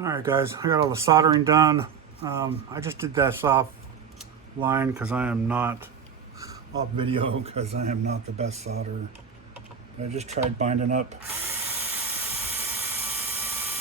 Alright guys, I got all the soldering done. I just did this off line because I am not off video because I am not the best solderer. I just tried binding up,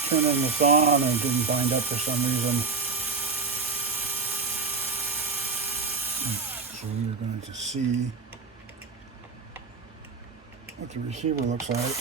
turning this on, and it didn't bind up for some reason. So you're going to see what the receiver looks like.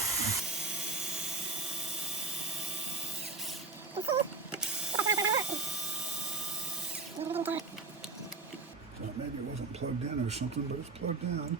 Maybe it wasn't plugged in or something, but it's plugged in.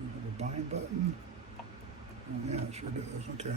We have a bind button. Oh yeah, it sure does. Okay.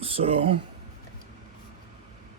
So,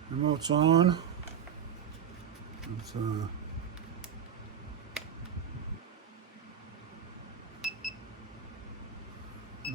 remote's on. Let's I'm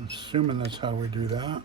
assuming that's how we do that.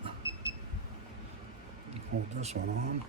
Hold this one on.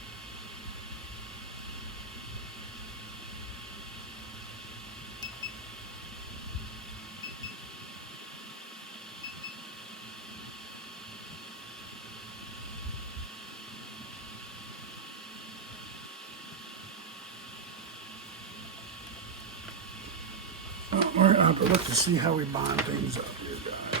We're going to have to look to see how we bond things up here, guys.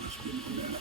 Let's give me a minute.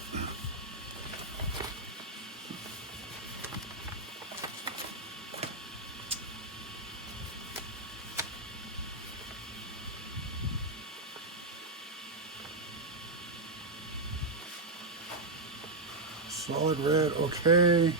Solid red, okay.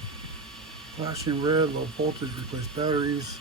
Flashing red, low voltage, replace batteries.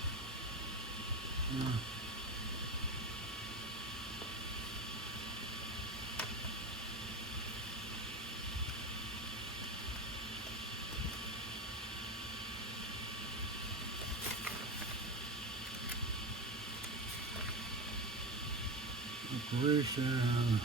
Operation,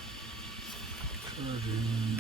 charging.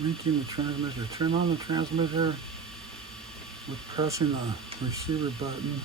Linking the transmitter. Turn on the transmitter with pressing the receiver button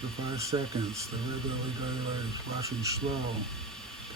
for 5 seconds. The red LED light is flashing slow.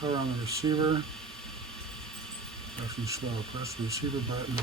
Power on the receiver. Flashing slow. Press the receiver button.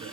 Okay.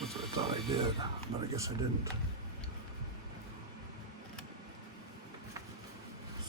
That's what I thought I did, but I guess I didn't.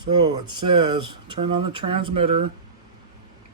So it says, turn on the transmitter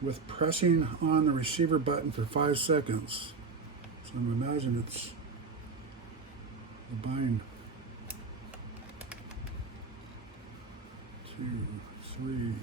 with pressing on the receiver button for 5 seconds. So I'm imagining it's the bind. 2, 3,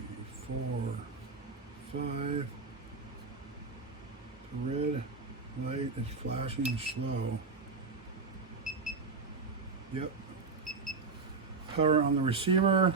4, 5. The red light is flashing slow. Yep. Power on the receiver.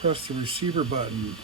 Press the receiver button.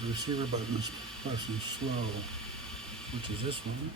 The receiver button is pressing slow, which is this one.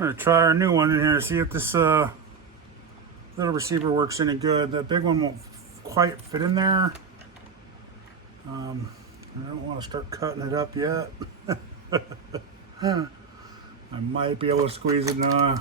gonna try our new one in here, see if this little receiver works any good. That big one won't quite fit in there. I don't want to start cutting it up yet. I might be able to squeeze it. No, it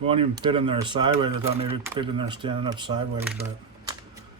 won't even fit in there sideways. I thought maybe it'd fit in there standing up sideways, but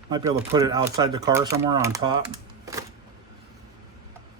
might be able to put it outside the car somewhere on top.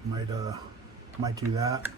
Might do that.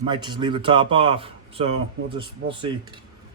Might just leave the top off. So we'll see.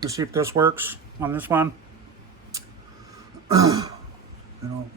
Let's see if this works on this one. I don't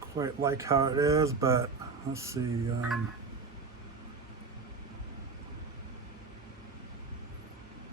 quite like how it is, but let's see.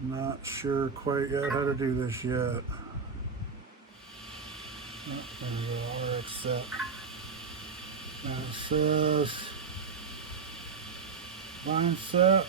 Not sure quite yet how to do this yet. There we go, RX set. And it says line set,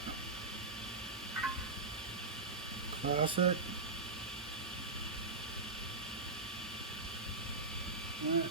classic. Right.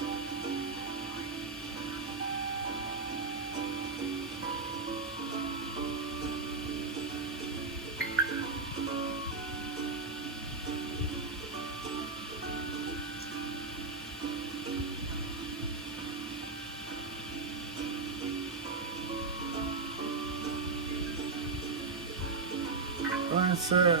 Line set.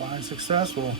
Line successful.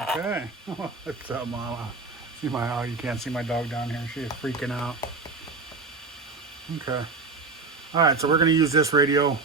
Okay. What's up, Mama? See oh, you can't see my dog down here. She is freaking out. Okay. All right, so we're gonna use this radio.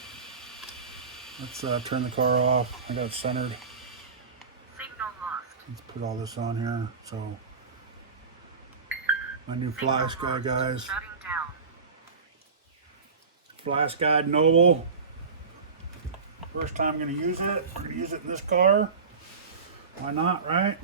Let's turn the car off. I got it centered. Signal lost. Let's put all this on here. So my new flash guide, guys. Shutting down. Flash guide Noble. First time I'm gonna use it. We're gonna use it in this car. Why not, right?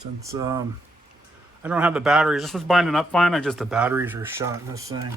Since I don't have the batteries. This was binding up fine. Just the batteries are shot in this thing.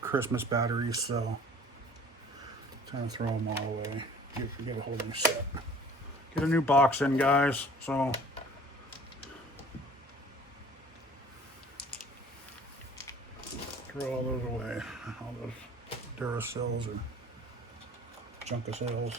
Christmas batteries, so time to throw them all away. Get a holding set. Get a new box in, guys. So throw all those away. All those Duracells or Junkacells.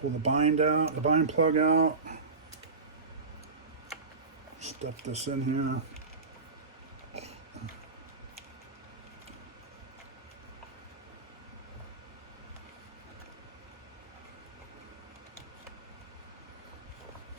Pull the bind out, the bind plug out. Stuff this in here.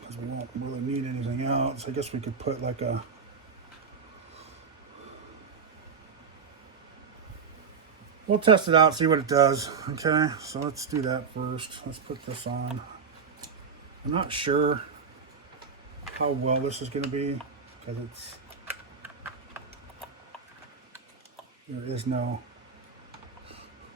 Because we won't really need anything else. I guess we could put like a we'll test it out, see what it does. Okay, so let's do that first. Let's put this on. I'm not sure how well this is going to be because there is no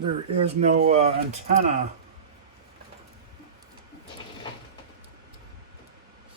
there is no antenna.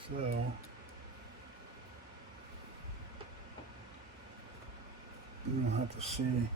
So you'll have to see.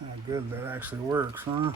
How good that actually works, huh?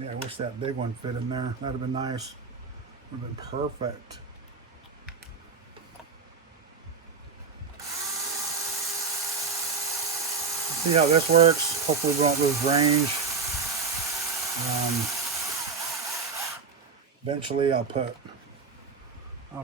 Yeah, I wish that big one fit in there. That'd have been nice. Would have been perfect. See how this works. Hopefully we won't lose range. Eventually I'll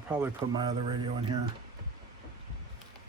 probably put my other radio in here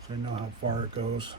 so I know how far it goes.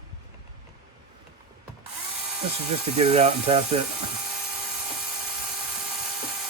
This is just to get it out and test it.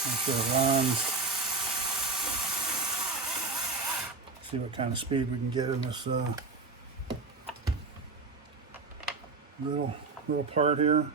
Make sure it runs. See what kind of speed we can get in this little part here.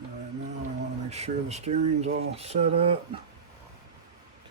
All right, now I want to make sure the steering's all set up.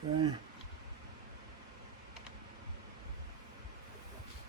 Okay.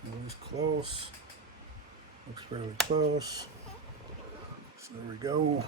It was close. Looks fairly close. So there we go.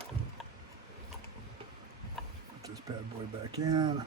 Put this bad boy back in.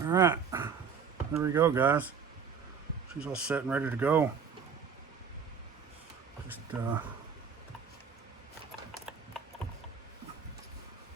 All right, there we go, guys. She's all set and ready to go. Just I'm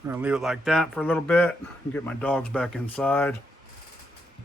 gonna leave it like that for a little bit and get my dogs back inside,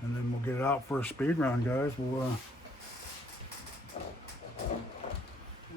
and then we'll get it out for a speed run, guys.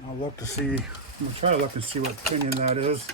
I'll look to see. I'm gonna try to look and see what pinion that is.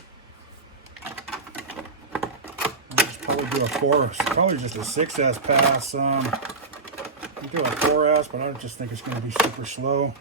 Probably do a 4, probably just a 6S pass. I'll do a 4S, but I just think it's going to be super slow.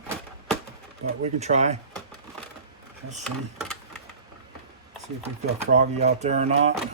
But we can try. Let's see. See if we feel froggy out there or not.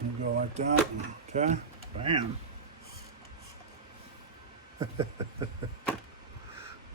We'll go like that. Okay. Bam.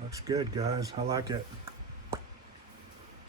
Looks good, guys. I like it.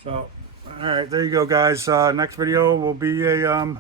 So. All right, there you go, guys. Next video will be a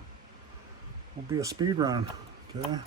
speed run. Okay.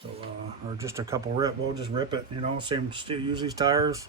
So or just a couple rip. We'll just rip it. You know, use these tires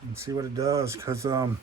and see what it does. Cause when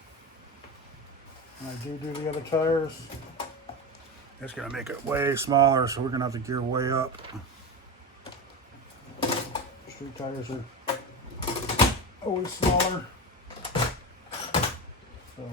I do the other tires, it's gonna make it way smaller. So we're gonna have to gear way up. Street tires are always smaller. So,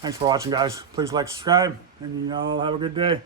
thanks for watching, guys. Please like, subscribe, and you all have a good day.